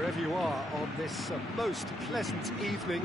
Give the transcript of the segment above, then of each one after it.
wherever you are on this most pleasant evening.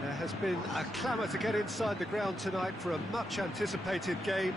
There has been a clamour to get inside the ground tonight for a much-anticipated game.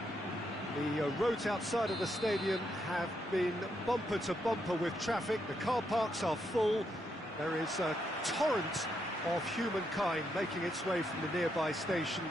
The roads outside of the stadium have been bumper to bumper with traffic. The car parks are full. There is a torrent of humankind making its way from the nearby station,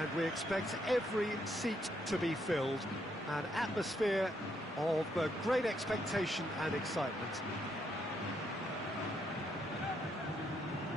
and we expect every seat to be filled. An atmosphere of great expectation and excitement.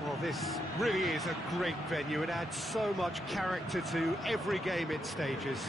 Well, this really is a great venue. It adds so much character to every game it stages.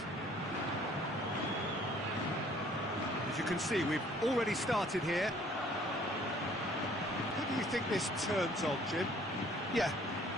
As you can see, we've already started here. Who do you think this turns on, Jim? Yeah,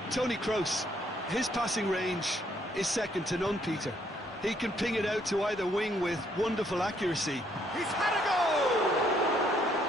Toni Kroos. His passing range is second to none, Peter. He can ping it out to either wing with wonderful accuracy. He's had a goal!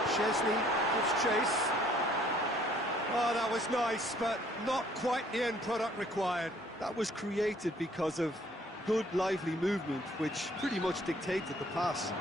Szczesny gives chase. Oh, that was nice, but not quite the end product required. That was created because of good, lively movement, which pretty much dictated the pass.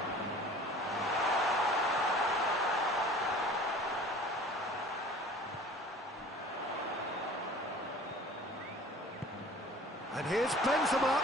And here's Benzema.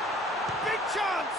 Big chance!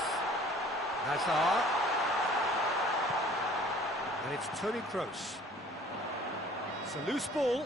Hazard. And it's Toni Kroos. It's a loose ball.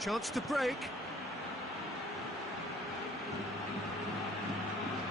Chance to break.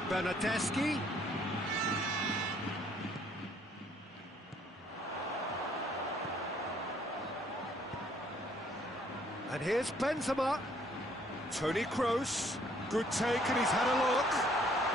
Bernardeschi. And here's Benzema. Toni Kroos. Good take, and he's had a look.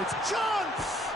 It's chance!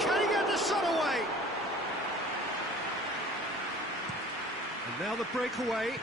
Can he get the shot away? And now the breakaway.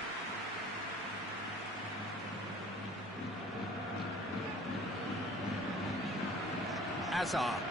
Hazard.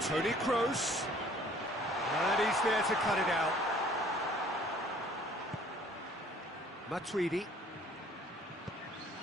Toni Kroos. And he's there to cut it out. Matuidi.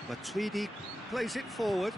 Matuidi plays it forward.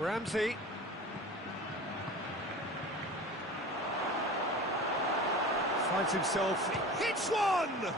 Ramsey. Finds himself, hits one!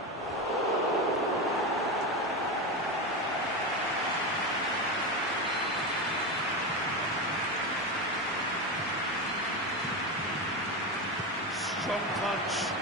Strong punch.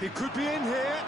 He could be in here.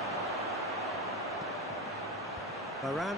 Varane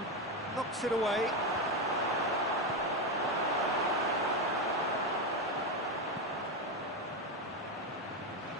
knocks it away.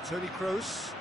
Toni Kroos.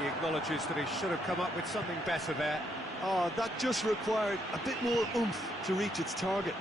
He acknowledges that he should have come up with something better there. That just required a bit more oomph to reach its target.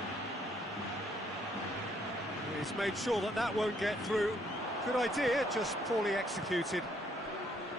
He's made sure that that won't get through. Good idea, just poorly executed.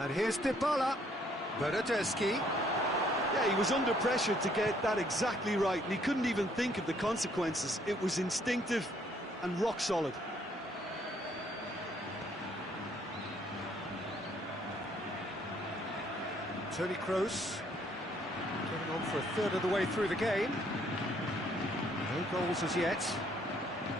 And here's Dybala. Bernardeschi. Yeah, he was under pressure to get that exactly right, and he couldn't even think of the consequences. It was instinctive and rock solid. Toni Kroos getting on for a third of the way through the game. No goals as yet.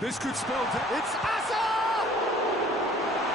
This could spell it's Hazard!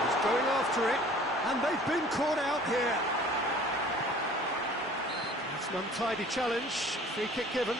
He's going after it, and they've been caught out here. It's an untidy challenge, free kick given.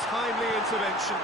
Timely intervention.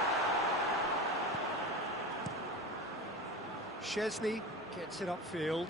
Szczesny gets it upfield.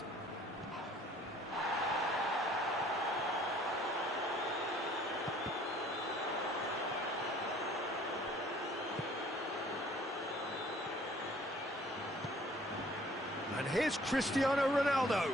And here's Cristiano Ronaldo.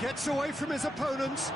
Gets away from his opponents.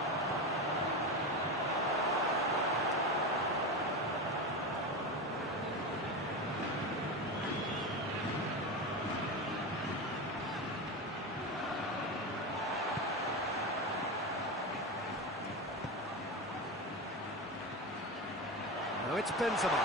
it's Benzema.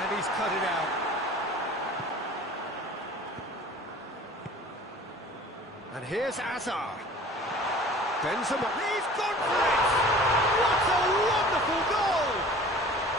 And he's cut it out. And here's Hazard. Benzema. He's gone for it! What a wonderful goal!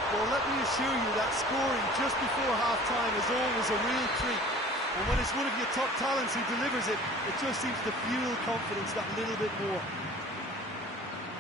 Well, let me assure you that scoring just before half-time is always a real treat. And when it's one of your top talents who delivers it, it just seems to fuel confidence that little bit more.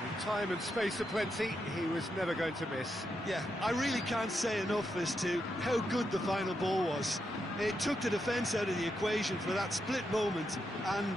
With time and space aplenty, he was never going to miss. Yeah, I really can't say enough as to how good the final ball was. It took the defence out of the equation for that split moment, and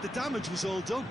the damage was all done.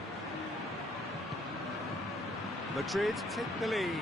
Madrid take the lead.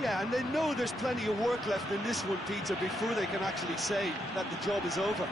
Yeah, and they know there's plenty of work left in this one, Peter, before they can actually say that the job is over.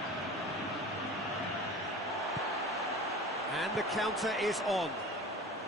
And the counter is on.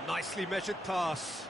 Nicely measured pass.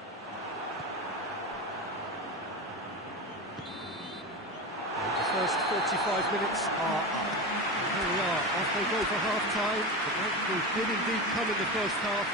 And the first 45 minutes are up. And here we are, off they go for half-time. The breakthrough did indeed come in the first half,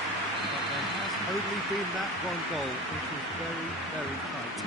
but there has only been that one goal. It was very, very tight.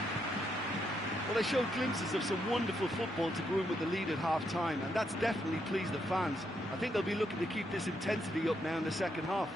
Well, they showed glimpses of some wonderful football to go in with the lead at half-time, and that's definitely pleased the fans. I think they'll be looking to keep this intensity up now in the second half.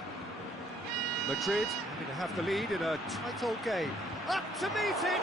Madrid having to have the lead in a tight old game. Up to meet it!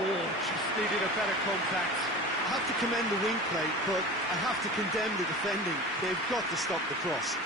Oh, just needed a better contact. I have to commend the wing play, but I have to condemn the defending. They've got to stop the cross.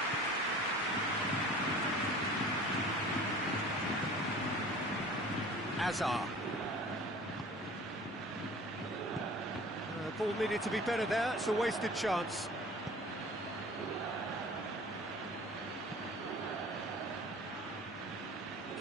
Hazard. Ball needed to be better there, it's a wasted chance.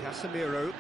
Casemiro.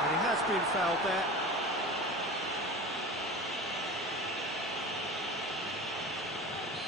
And he has been fouled there.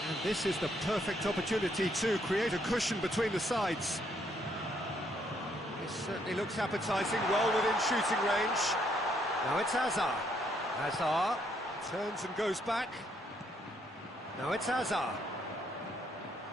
And this is the perfect opportunity to create a cushion between the sides. Certainly looks appetising, well within shooting range. Now it's Hazard. Hazard turns and goes back. Now it's Hazard.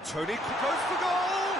Tony goes for goal!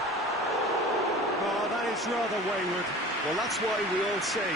Oh, that is rather wayward. Well, that's why we all say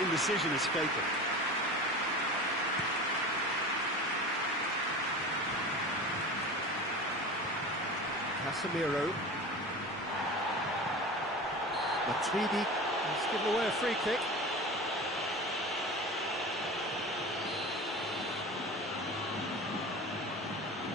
indecision is fatal. Casemiro. Matuidi has given away a free kick.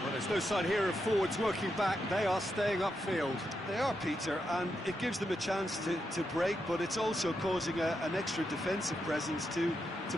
Well, there's no sign here of forwards working back. They are staying upfield. They are, Peter, and it gives them a chance to break, but it's also causing an extra defensive presence to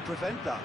prevent that.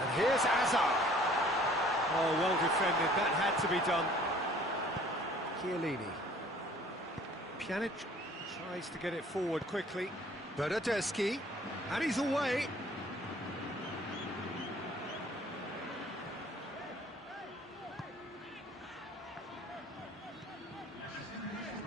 And here's Hazard. Oh, well defended. That had to be done. Chiellini. Pjanic tries to get it forward quickly. Bernardeschi, and he's away.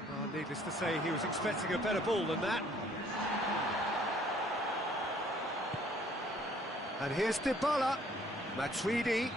Oh, needless to say, he was expecting a better ball than that. And here's Dybala. Matuidi.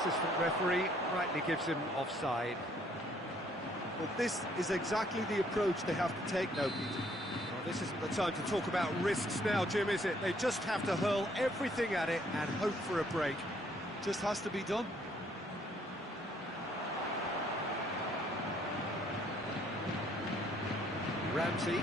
Assistant referee rightly gives him offside. Well, this is exactly the approach they have to take now, Peter. Well, this isn't the time to talk about risks now, Jim, is it? They just have to hurl everything at it and hope for a break. Just has to be done. Ramsey.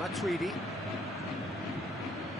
Matuidi.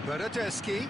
Bernardeschi.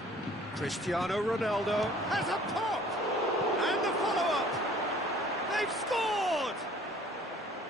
Cristiano Ronaldo has a pop! And the follow-up! They've scored!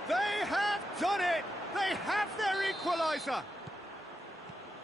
They have done it! They have their equaliser!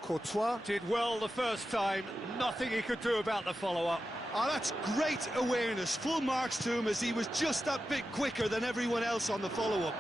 Courtois did well the first time, nothing he could do about the follow-up. Oh, that's great awareness. Full marks to him as he was just that bit quicker than everyone else on the follow-up.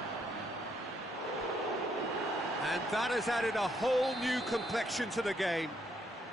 And that has added a whole new complexion to the game.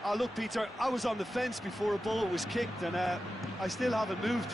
Oh, look, Peter, I was on the fence before a ball was kicked, and I still haven't moved.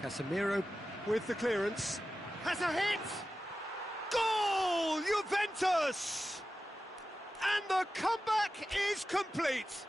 Casemiro with the clearance. Has a hit! Goal! Juventus! And the comeback is complete.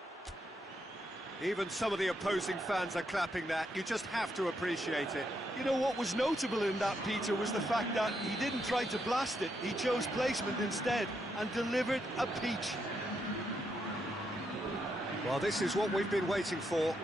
Even some of the opposing fans are clapping that. You just have to appreciate it. You know what was notable in that, Peter, was the fact that he didn't try to blast it. He chose placement instead and delivered a peach. Well, this is what we've been waiting for.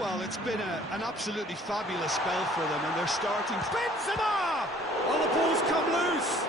Well, it's been an absolutely fabulous spell for them, and they're starting... Benzema! Oh, the ball's come loose!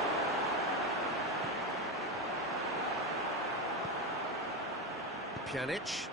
Pjanic.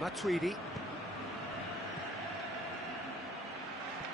Matuidi.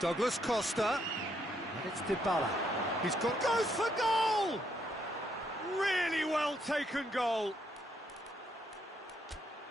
Douglas Costa. And it's Dybala. He's got... Goes for goal! Really well taken goal.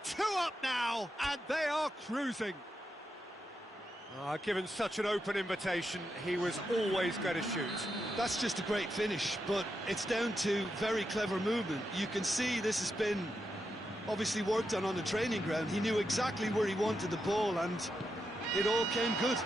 2 up now, and they are cruising. Given such an open invitation, he was always going to shoot. That's just a great finish, but it's down to very clever movement. You can see this has been obviously worked on the training ground. He knew exactly where he wanted the ball, and it all came good.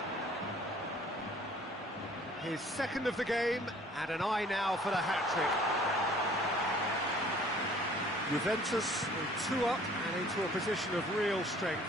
His second of the game, and an eye now for the hat-trick. Juventus 2 up and into a position of real strength.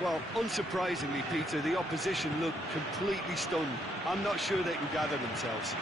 Well, unsurprisingly, Peter, the opposition look completely stunned. I'm not sure they can gather themselves.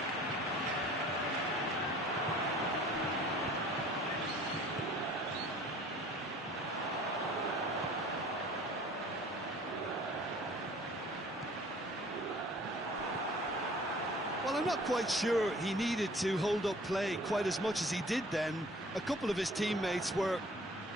Well, I'm not quite sure he needed to hold up play quite as much as he did then. A couple of his teammates were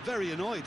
very annoyed.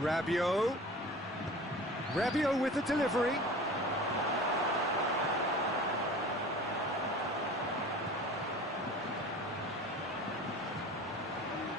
Rabiot with the delivery.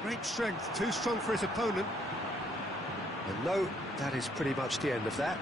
Great strength, too strong for his opponent. And no, that is pretty much the end of that.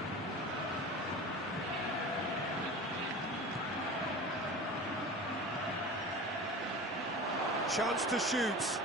Chance to shoot.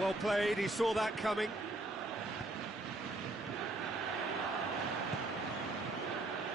Well played, he saw that coming.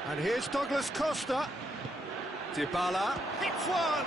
And here's Douglas Costa. Dybala hits one.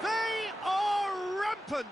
They are rampant.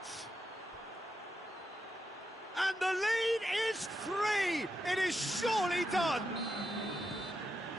And the lead is 3. It is surely done.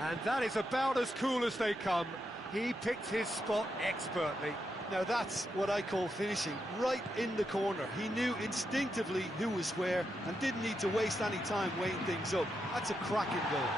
And that is about as cool as they come. He picked his spot expertly. Now that's what I call finishing, right in the corner. He knew instinctively who was where and didn't need to waste any time weighing things up. That's a cracking goal.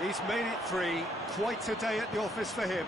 He's made it 3. Quite a day at the office for him.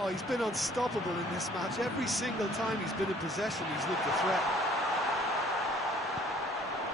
Oh, he's been unstoppable in this match. Every single time he's been in possession, he's looked a threat.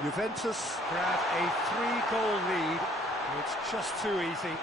Juventus grab a 3-goal lead. It's just too easy.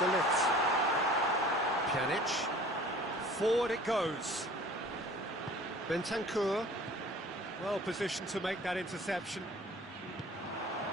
De Ligt. Pjanic. Forward it goes. Bentancur. Well positioned to make that interception.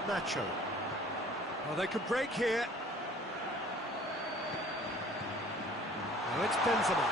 Nacho. Oh, they could break here. Now it's Benzema.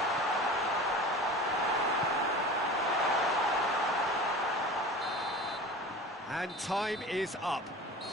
And time is up.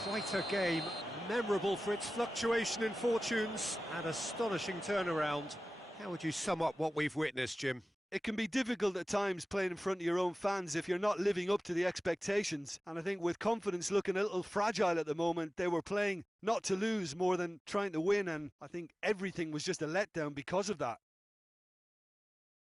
Quite a game, memorable for its fluctuation in fortunes and astonishing turnaround. How would you sum up what we've witnessed, Jim? It can be difficult at times playing in front of your own fans if you're not living up to the expectations. And I think with confidence looking a little fragile at the moment, they were playing not to lose more than trying to win. And I think everything was just a letdown because of that.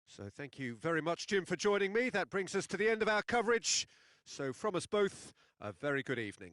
So thank you very much, Jim, for joining me. That brings us to the end of our coverage. So from us both, a very good evening.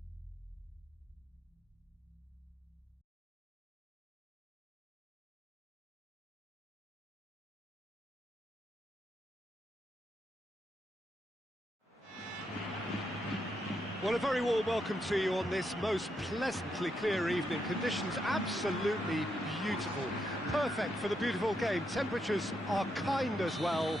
Well, a very warm welcome to you on this most pleasantly clear evening. Conditions absolutely beautiful. Perfect for the beautiful game. Temperatures are kind as well.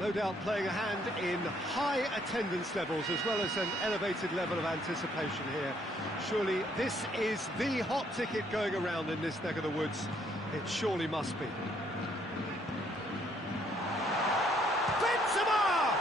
No doubt playing a hand in high attendance levels as well as an elevated level of anticipation here. Surely this is the hot ticket going around in this neck of the woods. It surely must be. Benzema!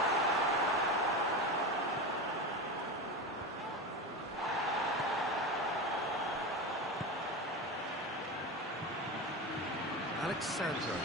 Alexandro.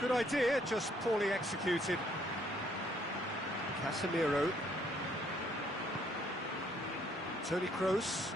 Good idea, just poorly executed. Casemiro. Toni Kroos.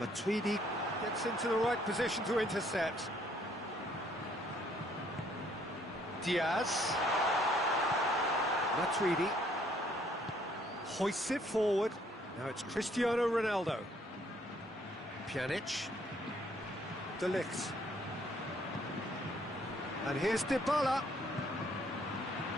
Matuidi gets into the right position to intercept. Diaz. Matuidi. Hoists it forward. Now it's Cristiano Ronaldo. Pjanic. De Ligt. And here's Dybala.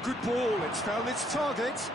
Good ball, it's found its target.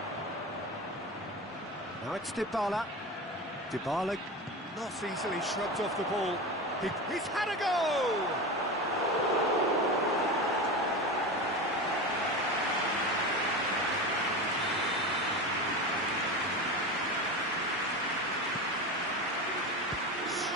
Now it's Dybala. Dybala not easily shrugged off the ball. He's had a go!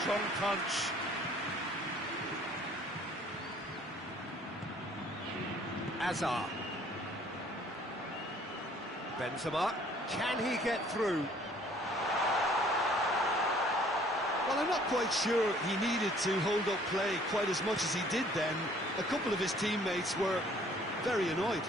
Strong punch. Azar. Benzema. Can he get through? Well, I'm not quite sure he needed to hold up play quite as much as he did then. A couple of his teammates were very annoyed.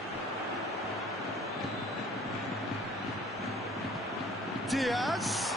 Diaz.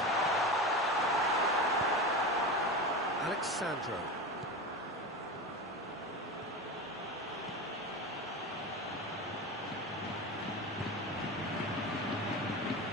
Alexandro.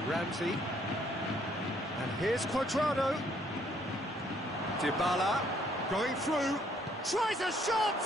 Ramsey. And here's Cuadrado. Dybala going through. Tries a shot!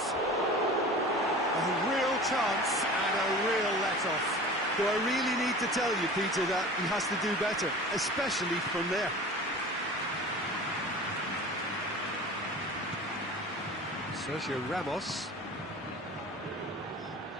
A real chance and a real let-off. Do I really need to tell you, Peter, that he has to do better, especially from there? Sergio Ramos.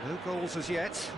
No goals as yet.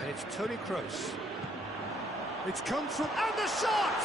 And it's Toni Kroos. It's come from... And the shot!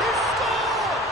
He scored!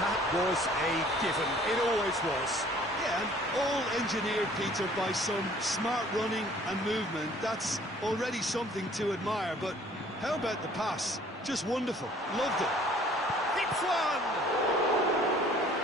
That was a given. It always was. Yeah, and all engineered, Peter, by some smart running and movement. That's already something to admire, but how about the pass? Just wonderful. Loved it. Hits one!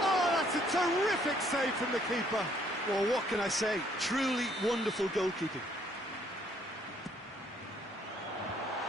Oh, that's a terrific save from the keeper. Well, what can I say? Truly wonderful goalkeeping.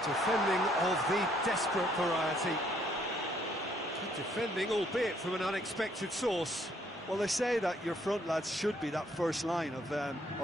Defending of the desperate variety. Good defending, albeit from an unexpected source. Well, they say that your front lads should be that first line of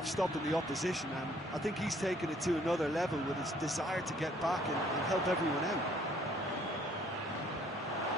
stopping the opposition, and I think he's taken it to another level with his desire to get back and help everyone out.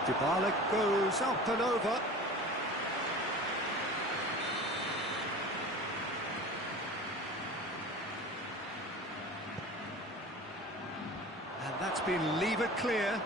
Dybala goes up and over. And that's been levered clear.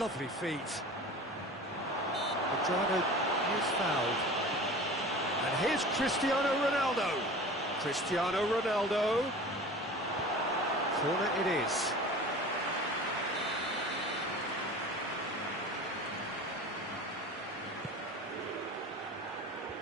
Lovely feet. Cuadrado is fouled. And here's Cristiano Ronaldo. Cristiano Ronaldo. Corner it is.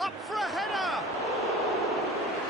Up for a header!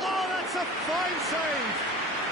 Oh, that's a fine save!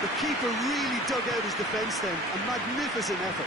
The keeper really dug out his defence then. A magnificent effort.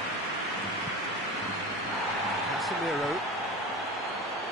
Casemiro.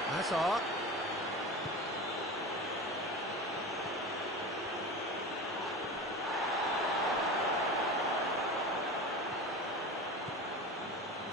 Hazard.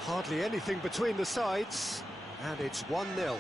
Hardly anything between the sides, and it's 1-0.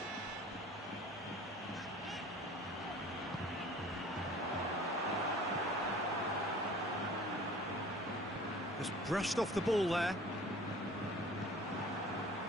Just brushed off the ball there.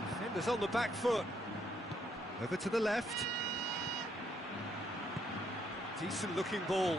Defenders on the back foot. Over to the left. Decent looking ball.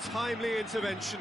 Timely intervention.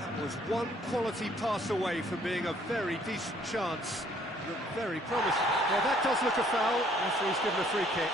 That was one quality pass away from being a very decent chance. Looked very promising. Yeah, that does look a foul. Referee's given a free kick.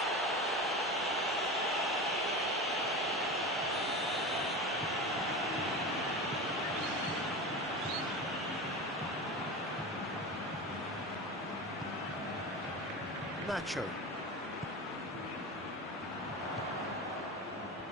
Nacho.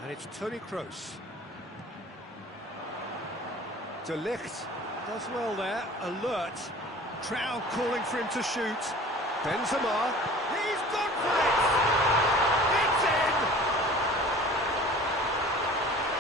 And it's Toni Kroos. De Ligt does well there, alert. Crowd calling for him to shoot. Benzema, he's gone for it! It's in!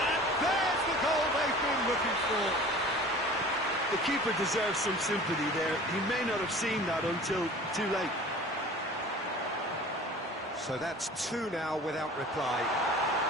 And there's the goal they've been looking for. The keeper deserves some sympathy there. He may not have seen that until too late. So that's two now without reply.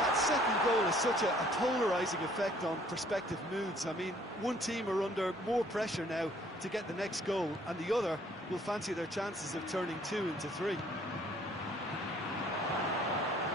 That second goal has such a polarising effect on prospective moods. I mean, one team are under more pressure now to get the next goal, and the other will fancy their chances of turning 2 into 3.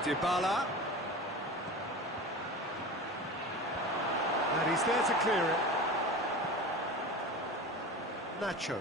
Dybala. And he's there to clear it. Nacho.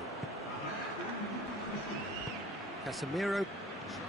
Casemiro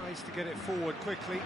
tries to get it forward quickly.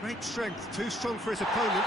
Great strength, too strong for his opponent.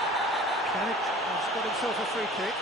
Pjanic has got himself a free kick.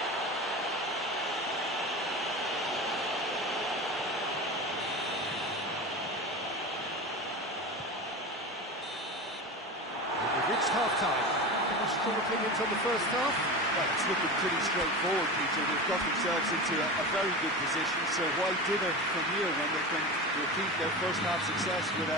We've reached half-time. Any strong opinions on the first half? Well, it's looking pretty straightforward, Peter. They've got themselves into a very good position, so why dither from here when they can repeat their first half success with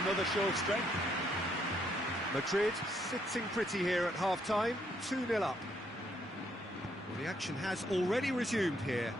another show of strength? Madrid sitting pretty here at half-time, 2-0 up. Well, the action has already resumed here.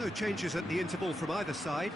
No changes at the interval from either side.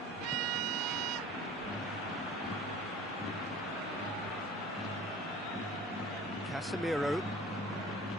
Casemiro.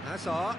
Hazard.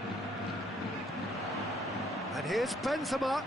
And here's Benzema.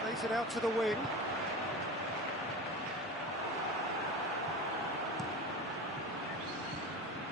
Plays it out to the wing.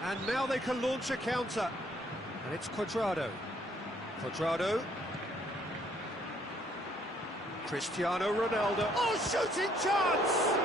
And now they can launch a counter. And it's Cuadrado. Cuadrado. Cristiano Ronaldo. Oh, shooting chance!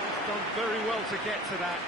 He's done very well to get to that.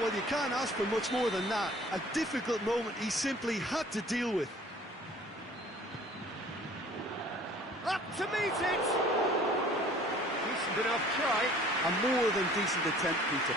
Well, you can't ask for much more than that. A difficult moment he simply had to deal with. Up to meet it! Decent enough try. A more than decent attempt, Peter.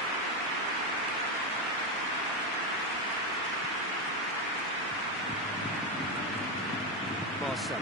Marcelo.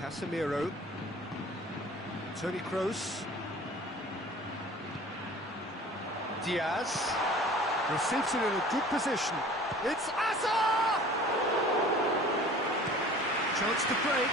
Casemiro. Toni Kroos. Diaz. Receives it in a good position. It's Hazard! Chance to break.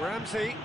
Ramsey.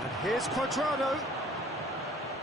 And here's Cuadrado.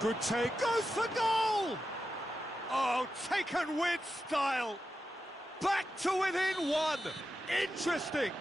Good take. Goes for goal! Oh, taken with style. Back to within one. Interesting.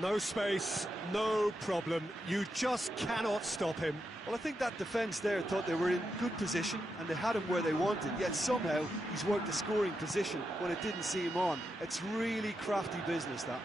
No space, no problem. You just cannot stop him. Well, I think that defence there thought they were in good position and they had him where they wanted, yet somehow he's worked the scoring position when it didn't see him on. It's really crafty business, that.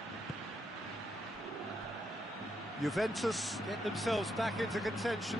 Juventus get themselves back into contention.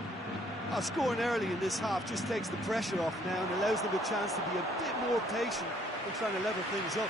Scoring early in this half just takes the pressure off now and allows them a chance to be a bit more patient in trying to level things up.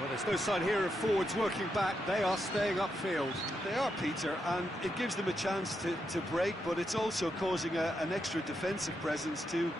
Well, there's no sign here of forwards working back. They are staying upfield. They are, Peter, and it gives them a chance to break, but it's also causing an extra defensive presence to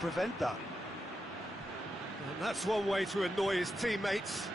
prevent that. And that's one way to annoy his teammates.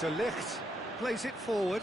De Ligt plays it forward.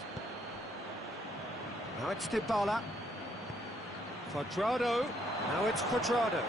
Now it's Dybala. Cuadrado. Now it's Cuadrado.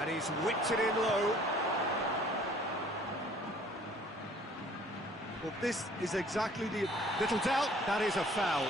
And he's whipped it in low. Well, this is exactly the... Little doubt, that is a foul.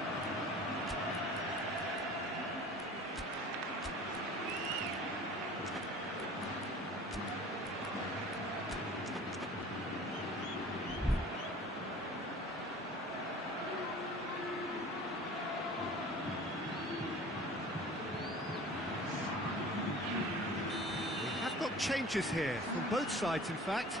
Got changes here from both sides, in fact.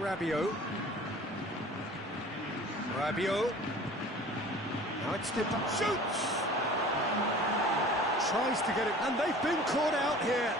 Rabiot. Now it's Dybala. Shoots! Tries to get it, and they've been caught out here.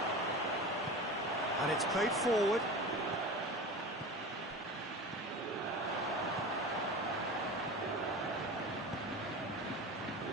And it's played forward.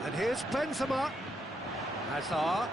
And here's Benzema, Hazard,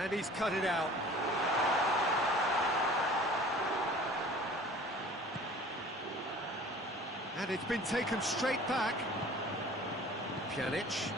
and he's cut it out. And it's been taken straight back. Pjanic.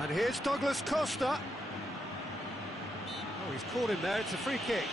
And here's Douglas Costa. Oh, he's caught him there, it's a free kick.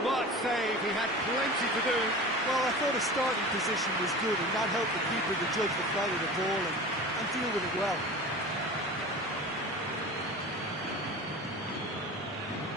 Smart save, he had plenty to do. Well, I thought his starting position was good, and that helped the keeper to judge the flight of the ball and deal with it well.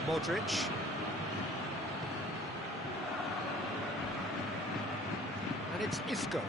Modric. And it's Isco.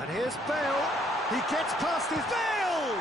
And here's Bale. He gets past his Bale!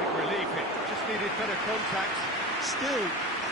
Big relief, it just needed better contact. Still,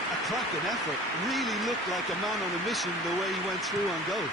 a cracking effort. Really looked like a man on a mission the way he went through on goal.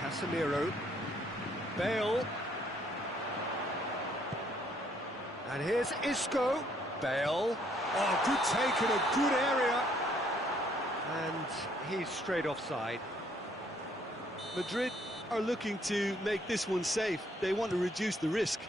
Casemiro. Bale. And here's Isco. Bale. Oh, good take in a good area. And he's straight offside. Madrid are looking to make this one safe. They want to reduce the risk.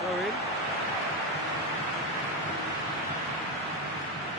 Throw in.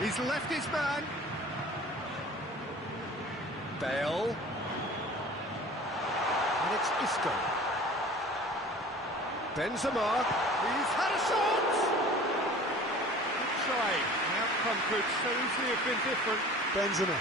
He's left his man. Bale. And it's Isco. Benzema. He's had a shot! Try. The outcome could so easily have been different. Benzema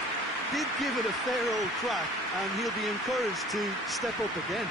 did give it a fair old crack, and he'll be encouraged to step up again.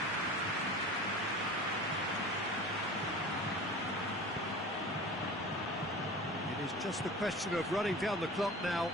It is just a question of running down the clock now.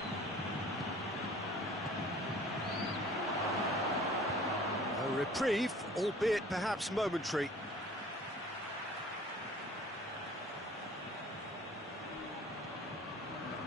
A reprieve, albeit perhaps momentary.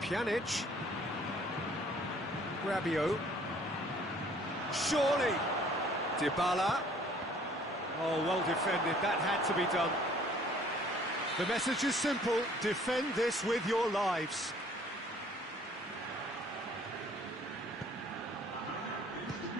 Pjanic. Rabiot. Surely. Dybala. Oh, well defended. That had to be done. The message is simple. Defend this with your lives.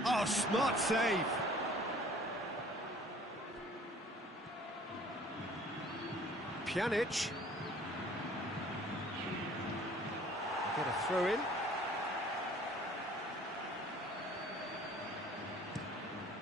Oh, smart save. Pjanic. Get a throw in.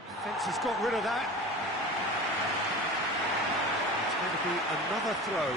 Defence has got rid of that. It's going to be another throw.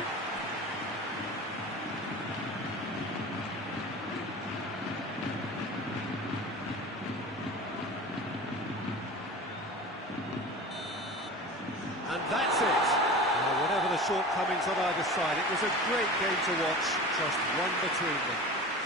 And that's it. Well, whatever the shortcomings on either side, it was a great game to watch, just one between them.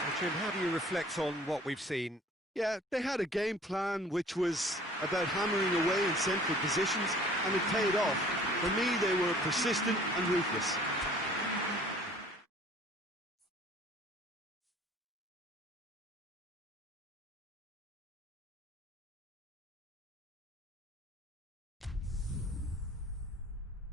So, Jim, how do you reflect on what we've seen? Yeah, they had a game plan which was about hammering away in central positions, and it paid off. For me, they were persistent and ruthless.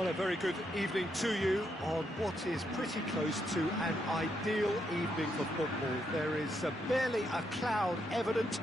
Well, a very good evening to you on what is pretty close to an ideal evening for football. There is barely a cloud evident.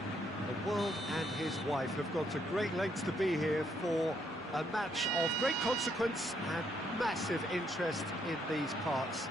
The world and his wife have gone to great lengths to be here for a match of great consequence and massive interest in these parts.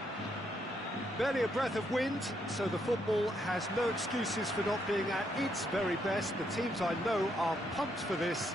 Barely a breath of wind, so the football has no excuses for not being at its very best. The teams I know are pumped for this.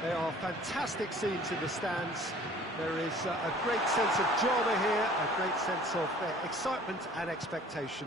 There are fantastic scenes in the stands. There is a great sense of drama here, a great sense of excitement and expectation.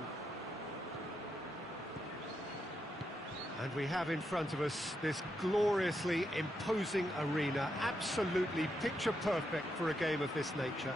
And we have in front of us this gloriously imposing arena, absolutely picture perfect for a game of this nature.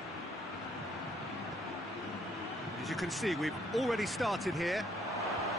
As you can see, we've already started here.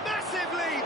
Massive leap!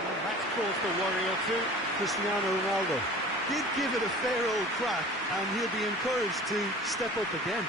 And that's caused a worry or two. Cristiano Ronaldo did give it a fair old crack, and he'll be encouraged to step up again.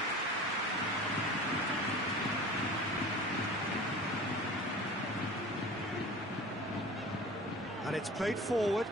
And it's played forward.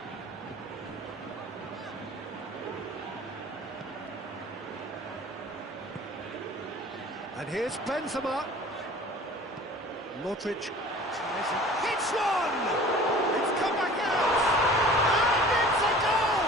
And here's Benzema. Modric hits one! It's come back out! And it's a goal!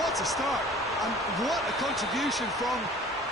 What a start, and what a contribution from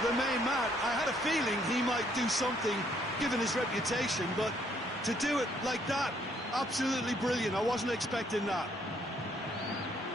the main man. I had a feeling he might do something, given his reputation, but to do it like that, absolutely brilliant. I wasn't expecting that.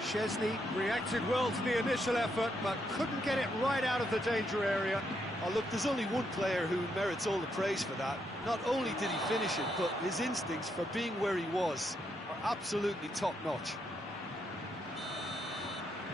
Szczesny reacted well to the initial effort, but couldn't get it right out of the danger area. Oh, look, there's only one player who merits all the praise for that. Not only did he finish it, but his instincts for being where he was are absolutely top-notch.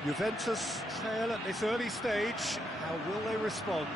Juventus trail at this early stage. How will they respond?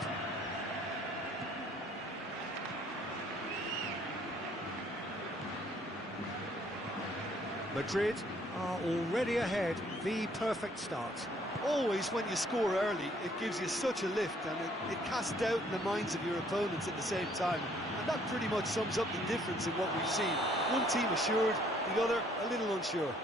Madrid are already ahead. The perfect start. Always, when you score early, it gives you such a lift, and it casts doubt in the minds of your opponents at the same time. And that pretty much sums up the difference in what we've seen. One team assured, the other a little unsure.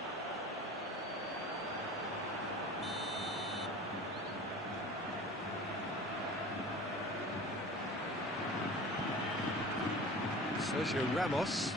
Sergio Ramos.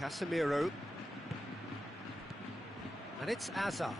Casemiro. And it's Hazard.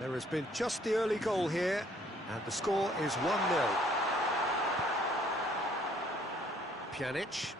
There has been just the early goal here, and the score is 1-0. Pjanic.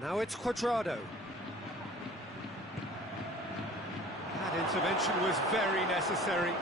Now it's Cuadrado. That intervention was very necessary.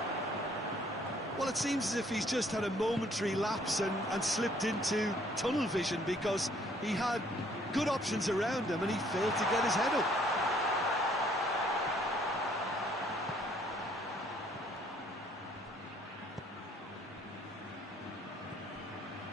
Well, it seems as if he's just had a momentary lapse and slipped into tunnel vision, because he had good options around him and he failed to get his head up.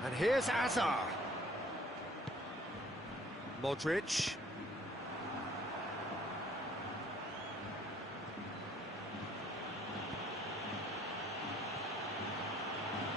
And here's Hazard. Modric.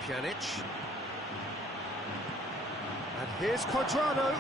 Pjanic. And here's Cuadrado.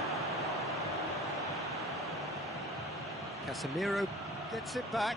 Casemiro gets it back.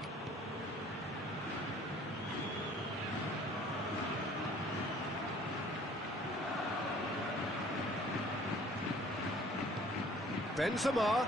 Benzema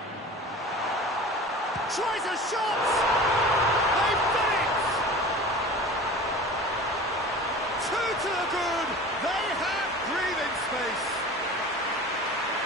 tries a shot! They've done it! 2 to the good! They have breathing space!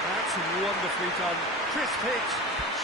That's wonderfully done. Crisp hit,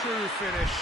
true finish.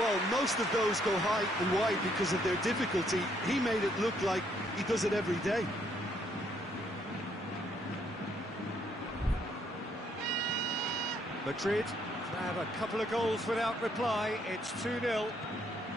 Well, most of those go high and wide because of their difficulty. He made it look like he does it every day. Madrid have a couple of goals without reply. It's 2-0.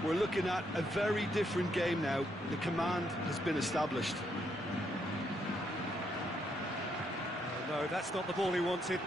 We're looking at a very different game now. The command has been established. Oh, no, that's not the ball he wanted.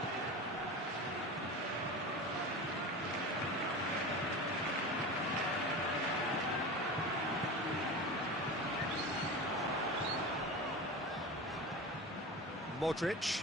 Modric.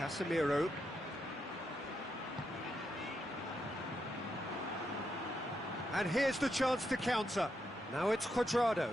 Casemiro. And here's the chance to counter. Now it's Cuadrado.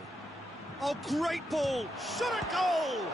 Oh, great ball! Shot a goal!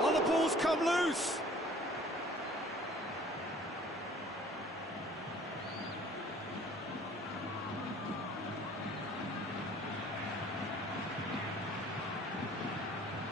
Oh, the ball's come loose!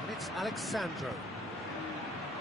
And it's Alexandro.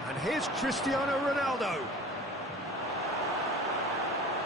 And here's Cristiano Ronaldo.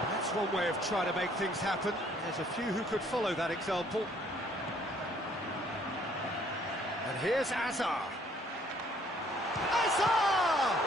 That's one way of trying to make things happen. There's a few who could follow that example. And here's Hazard. Hazard!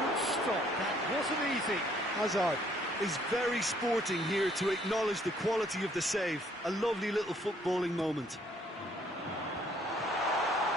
Good stop, that wasn't easy. Hazard is very sporting here to acknowledge the quality of the save. A lovely little footballing moment.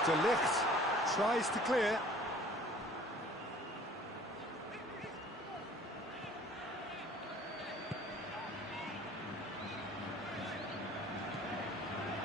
De Ligt tries to clear.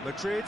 Madrid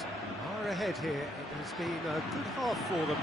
are ahead here. It has been a good half for them.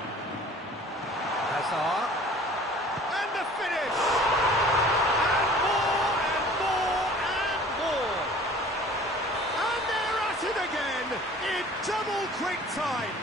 Hazard. And the finish! And more, and more, and more! And they're at it again in double quick time.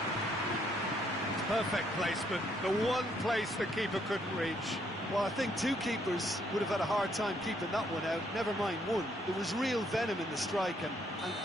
Perfect placement, the one place the keeper couldn't reach. Well, I think two keepers would have had a hard time keeping that one out, never mind one. There was real venom in the strike and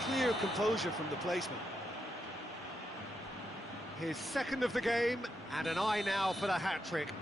clear composure from the placement. His second of the game, and an eye now for the hat-trick.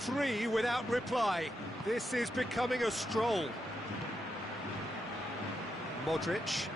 3 without reply. This is becoming a stroll. Modric.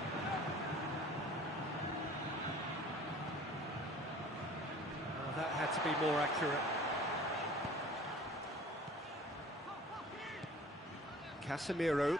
Oh, that had to be more accurate. Casemiro.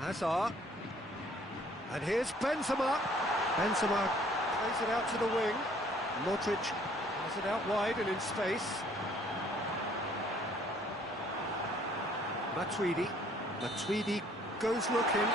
Hazard. And here's Benzema. Benzema plays it out to the wing. Modric has it out wide and in space. Matuidi goes looking.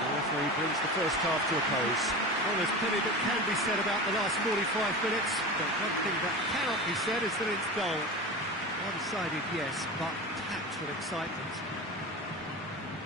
The referee brings the first half to a close. Well, there's plenty that can be said about the last 45 minutes, but one thing that cannot be said is that it's dull. One-sided, yes, but packed with excitement.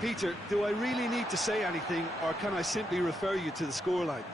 Peter, do I really need to say anything, or can I simply refer you to the scoreline?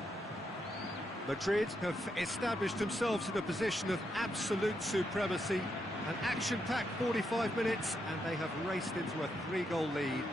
Madrid have established themselves in a position of absolute supremacy. An action-packed 45 minutes, and they have raced into a 3-goal lead.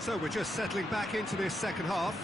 So we're just settling back into this second half.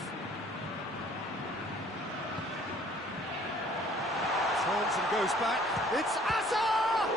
Turns and goes back. It's Hazard!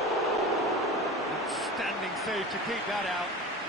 Outstanding save to keep that out.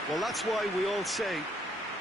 Well, that's why we all say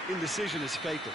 indecision is fatal.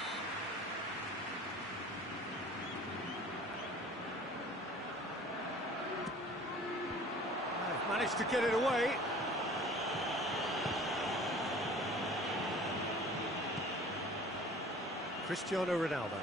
They've managed to get it away. Cristiano Ronaldo.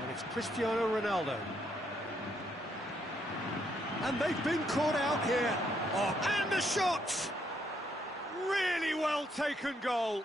And it's Cristiano Ronaldo. And they've been caught out here. Oh, and the shot! Really well taken goal.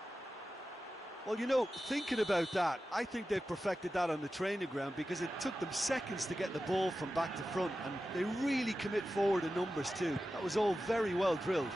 Well, you know, thinking about that, I think they've perfected that on the training ground because it took them seconds to get the ball from back to front, and they really commit forward in numbers too. That was all very well drilled.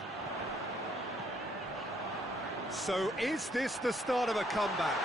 So is this the start of a comeback?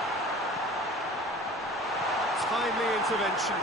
Timely intervention.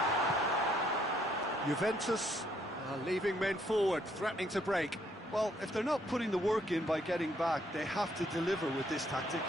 Juventus are leaving men forward, threatening to break. Well, if they're not putting the work in by getting back, they have to deliver with this tactic.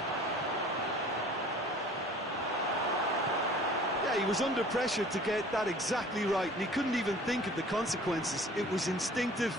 Yeah, he was under pressure to get that exactly right, and he couldn't even think of the consequences. It was instinctive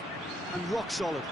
and rock solid.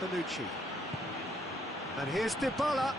Bonucci. And here's Dybala.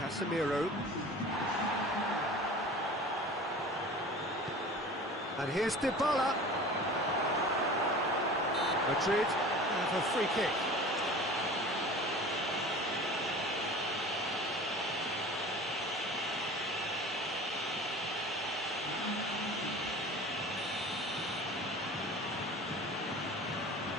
Casemiro. And here's Dybala. Madrid have a free kick.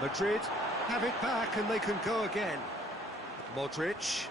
Madrid have it back and they can go again. Modric.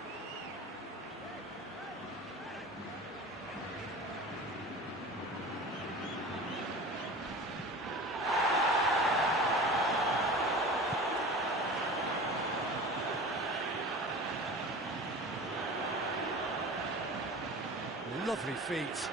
Lovely feet.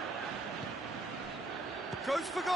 Goes for goal!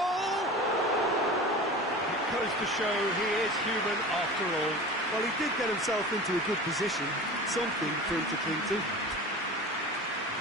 It goes to show he is human after all. Well, he did get himself into a good position, something for him to cling to.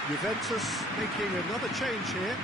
Juventus making another change here.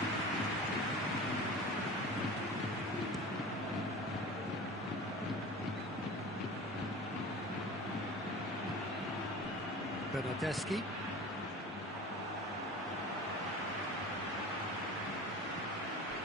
Bernardeschi.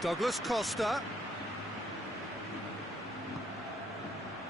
Douglas Costa.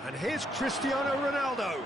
And here's Cristiano Ronaldo.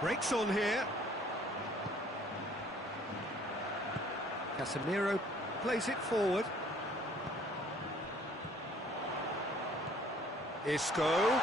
Breaks on here. Casemiro plays it forward. Isco.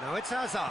Now it's Hazard.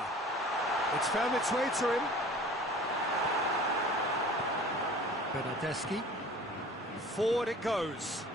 It's found its way to him. Bernardeschi. Forward it goes.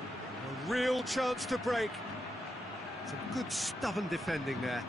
A real chance to break. Some good stubborn defending there.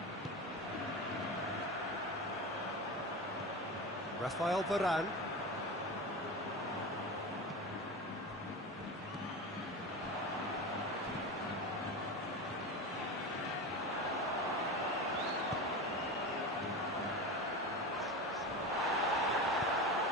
Rafael Varane.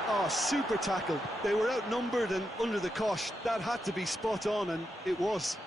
Oh, super tackle. They were outnumbered and under the cosh. That had to be spot on, and it was.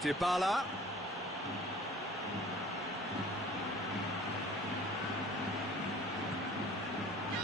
Dybala.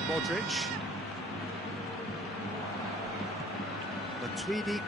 Modric. Matuidi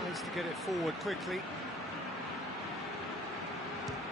tries to get it forward quickly.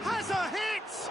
Has a hit!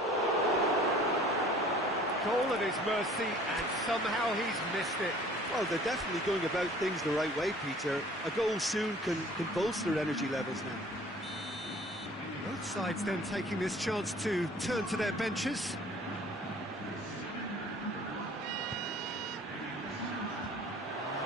Goal at his mercy, and somehow he's missed it. Well, they're definitely going about things the right way, Peter. A goal soon can bolster energy levels now. Both sides then taking this chance to turn to their benches.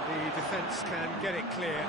The defence can get it clear.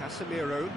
Casemiro.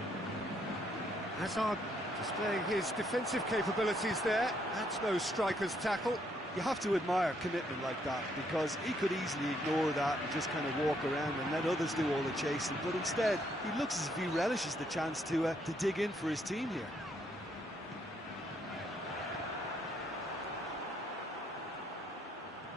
Hazard displaying his defensive capabilities there. That's no striker's tackle. You have to admire commitment like that, because he could easily ignore that and just kind of walk around and let others do all the chasing, but instead he looks as if he relishes the chance to dig in for his team here.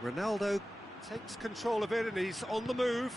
Ronaldo takes control of it and he's on the move.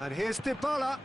And here's Dybala.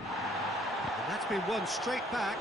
And that's been won straight back.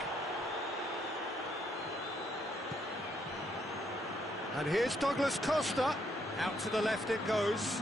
And here's Douglas Costa. Out to the left it goes.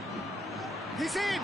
He's in!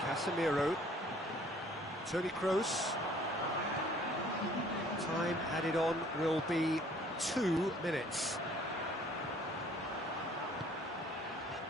Casemiro. Toni Kroos. Time added on will be 2 minutes.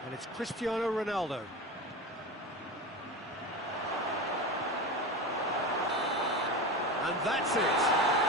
And it's Cristiano Ronaldo. And that's it.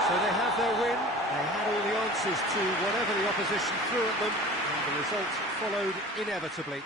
So they have their win. They had all the answers to whatever the opposition threw at them, and the result followed inevitably.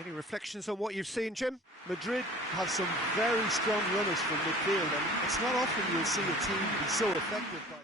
Any reflections on what you've seen, Jim? Madrid have some very strong runners from midfield, and it's not often you'll see a team be so effective by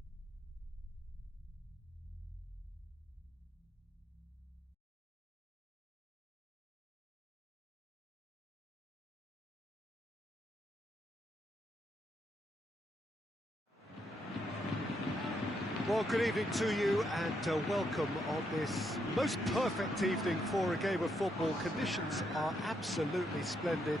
Well, good evening to you and welcome on this most perfect evening for a game of football. Conditions are absolutely splendid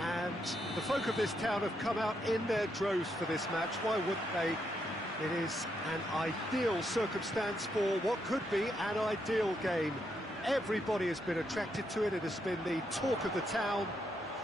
and the folk of this town have come out in their droves for this match. Why wouldn't they? It is an ideal circumstance for what could be an ideal game. Everybody has been attracted to it. It has been the talk of the town.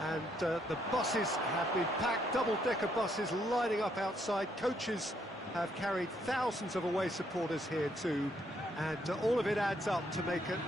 And the buses have been packed, double-decker buses lining up outside. Coaches have carried thousands of away supporters here too, and all of it adds up to make a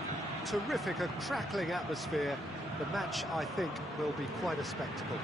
terrific, a crackling atmosphere. The match, I think, will be quite a spectacle.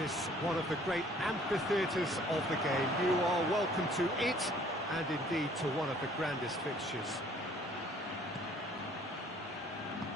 This one of the great amphitheatres of the game. You are welcome to it, and indeed to one of the grandest fixtures.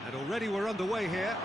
And already we're underway here.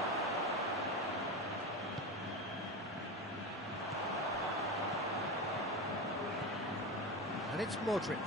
And it's Modric.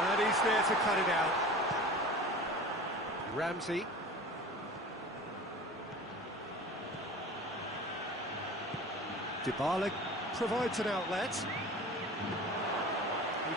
And he's there to cut it out. Ramsey. Dybala provides an outlet.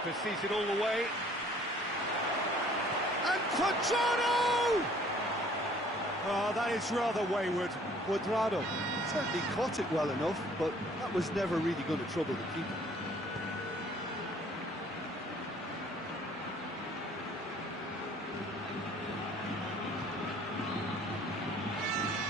He sees it all the way. And Cuadrado! Oh, that is rather wayward. Cuadrado certainly caught it well enough, but that was never really going to trouble the keeper.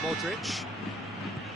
Modric.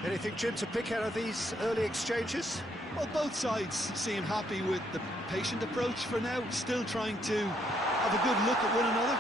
Anything, Jim, to pick out of these early exchanges? Well, both sides seem happy with the patient approach for now, still trying to have a good look at one another.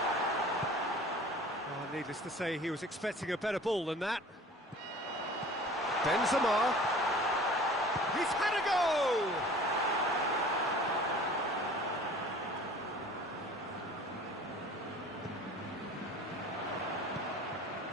Oh, needless to say, he was expecting a better ball than that. Benzema. He's had a go!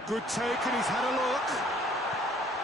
Good take, and he's had a look.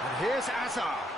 And here's Hazard.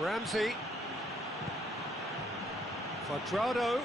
Ramsey. Cuadrado.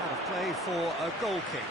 Out of play for a goal kick.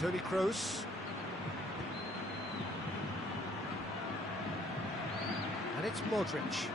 Toni Kroos. And it's Modric.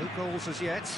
No goals as yet.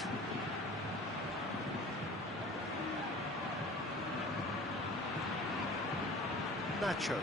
Nacho.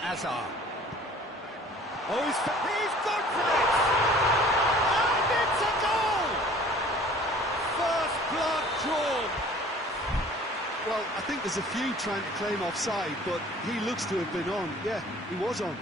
Hazard. Oh, he's gone for it! And it's a goal! First blood drawn. Well, I think there's a few trying to claim offside, but he looks to have been on. Yeah, he was on.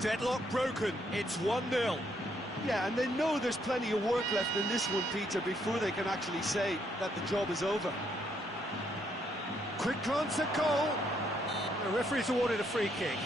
Deadlock broken. It's 1-0. Yeah, and they know there's plenty of work left in this one, Peter, before they can actually say that the job is over. Quick glance at goal. The referee's awarded a free kick.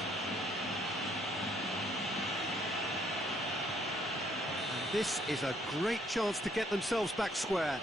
And this is a great chance to get themselves back square.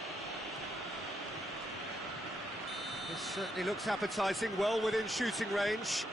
This certainly looks appetising, well within shooting range.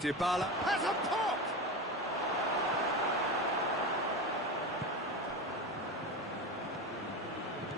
Dybala has a pop!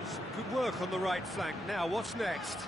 Some good work on the right flank. Now, what's next?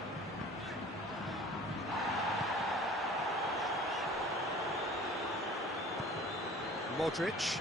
Modric.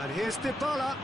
And here's Dybala.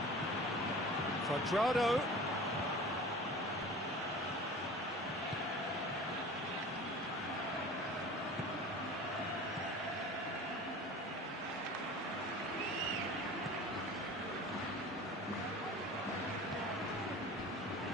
Cuadrado.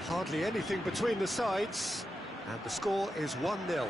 Hardly anything between the sides, and the score is 1-0.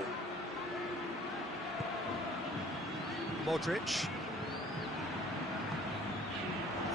Modric.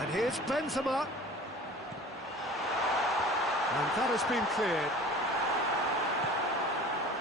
And here's Benzema. And that has been cleared.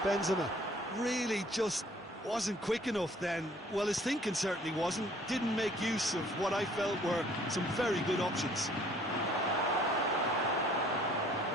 Benzema really just wasn't quick enough then. Well, his thinking certainly wasn't. Didn't make use of what I felt were some very good options.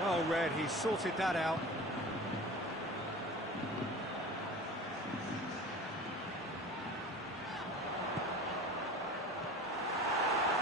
Well read, he sorted that out.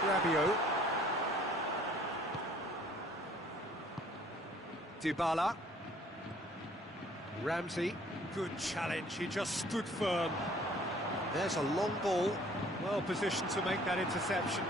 Rabiot. Dybala. Ramsey. Good challenge, he just stood firm. There's a long ball. Well positioned to make that interception.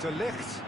De Ligt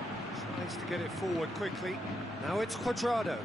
tries to get it forward quickly. Now it's Cuadrado.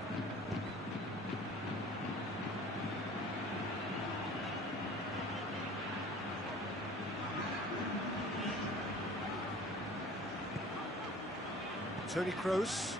Toni Kroos.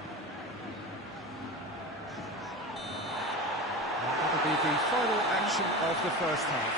That'll be the final action of the first half.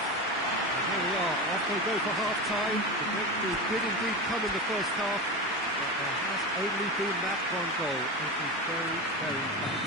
And here we are, off they go for half-time. The breakthrough did indeed come in the first half, but there has only been that one goal. It is very, very flat.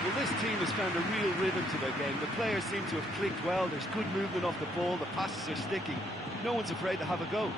Well, this team has found a real rhythm to their game. The players seem to have clicked well. There's good movement off the ball. The passes are sticking. No one's afraid to have a go.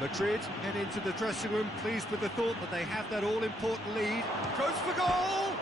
Madrid head into the dressing room, pleased with the thought that they have that all-important lead. Goes for goal!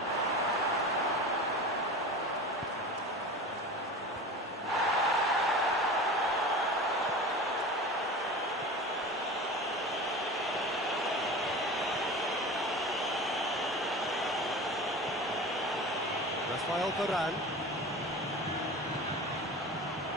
Rafael Varane.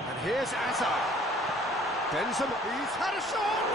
And here's Hazard. Benzema, he's had a shot!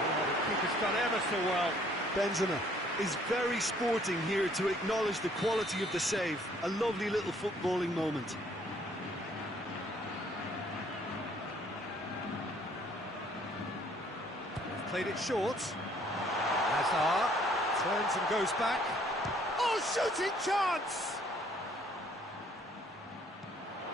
Oh, the keeper's done ever so well. Benzema is very sporting here to acknowledge the quality of the save. A lovely little footballing moment. They've played it short. Hazard turns and goes back. Oh, shooting chance!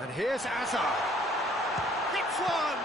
And here's Hazard. Hits one!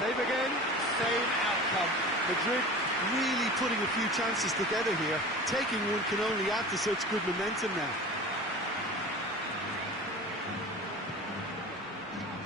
Save again, same outcome. Madrid really putting a few chances together here. Taking one can only add to such good momentum now.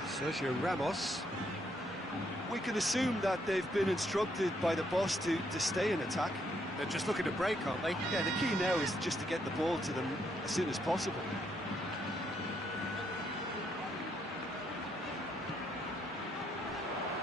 Sergio Ramos. We can assume that they've been instructed by the boss to stay in attack. They're just looking to break, aren't they? Yeah, the key now is just to get the ball to them as soon as possible.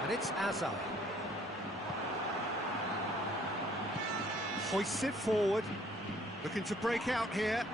And it's Hazard. Hoists it forward. Looking to break out here.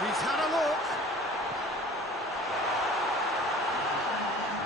He's had a look.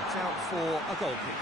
It's out for a goal kick.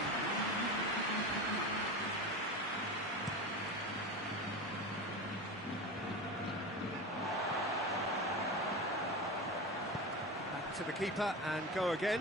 Back to the keeper and go again.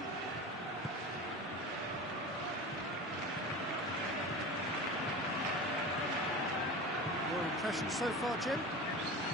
Your impression so far, Jim?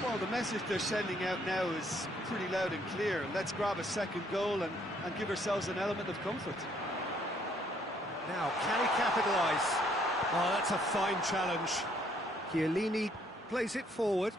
Well, the message they're sending out now is pretty loud and clear. Let's grab a second goal and give ourselves an element of comfort. Now, can he capitalise? Oh, that's a fine challenge. Chiellini plays it forward.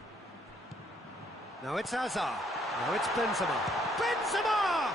Now it's Hazard. Now it's Benzema. Benzema!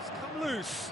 It's come loose.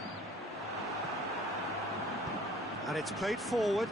And it's played forward.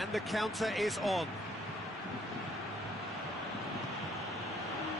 And the counter is on.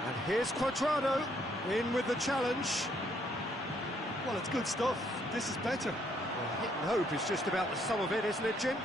And here's Cuadrado in with the challenge. Well, it's good stuff. This is better. Well, hit and hope is just about the sum of it, isn't it, Jim?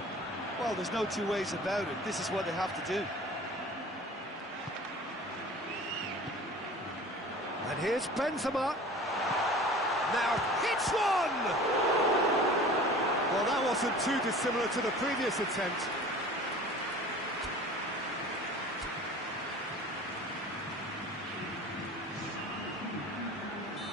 Well, there's no two ways about it. This is what they have to do. And here's Benzema. Now hits one! Well, that wasn't too dissimilar to the previous attempt.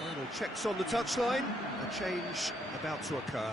Final checks on the touchline. A change about to occur.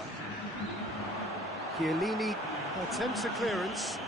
Chiellini attempts a clearance.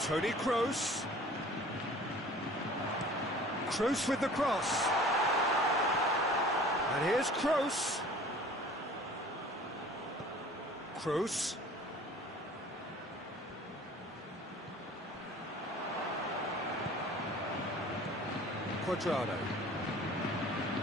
Toni Kroos. Kroos with the cross. And here's Kroos. Kroos. Cuadrado.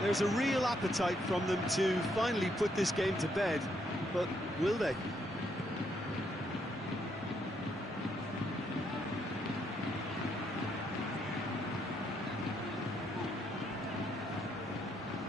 There's a real appetite from them to finally put this game to bed, but will they?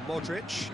Modric.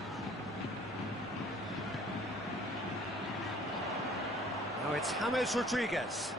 Now it's James Rodriguez.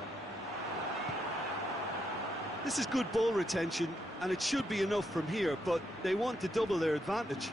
This is good ball retention, and it should be enough from here, but they want to double their advantage.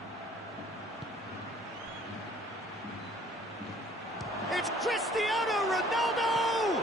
It's Cristiano Ronaldo!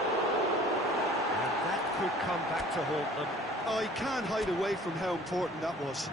And that could come back to haunt them. I can't hide away from how important that was.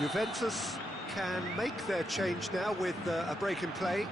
Juventus can make their change now with a break in play.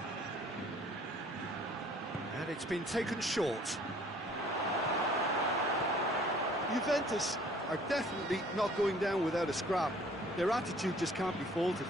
And it's been taken short. Juventus are definitely not going down without a scrap. Their attitude just can't be faulted.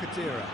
Khedira.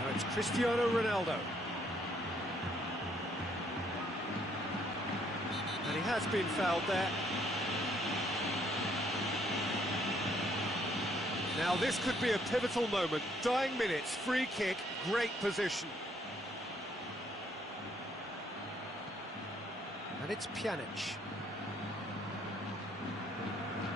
Now it's Cristiano Ronaldo. And he has been fouled there. Now this could be a pivotal moment. Dying minutes, free kick, great position. And it's Pjanic.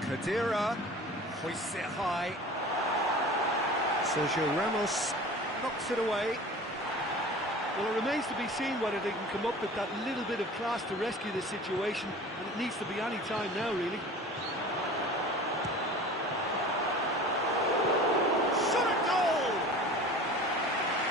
Khedira hoists it high. Sergio Ramos knocks it away. Well, it remains to be seen whether they can come up with that little bit of class to rescue this situation, and it needs to be any time now, really. Shot a goal!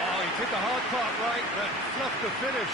Oh, he did the hard part right, but fluffed the finish.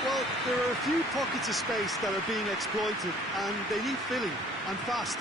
Well, there are a few pockets of space that are being exploited, and they need filling, and fast.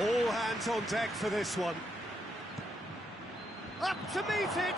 All hands on deck for this one. Up to meet it!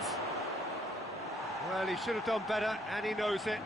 Well, he should have done better, and he knows it.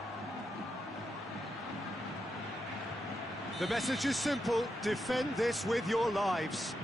The message is simple: defend this with your lives.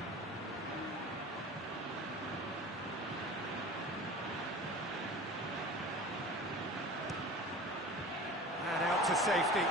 And out to safety.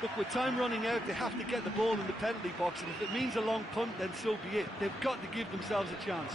Look, with time running out, they have to get the ball in the penalty box, and if it means a long punt, then so be it. They've got to give themselves a chance.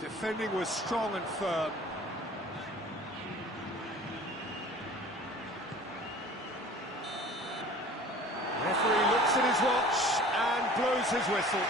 Defending was strong and firm. Referee looks at his watch and blows his whistle.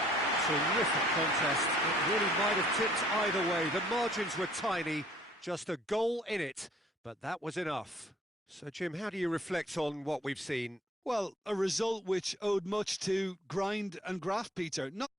Terrific contest. It really might have tipped either way. The margins were tiny, just a goal in it, but that was enough. So, Jim, how do you reflect on what we've seen? Well, a result which owed much to grind and graft, Peter. Not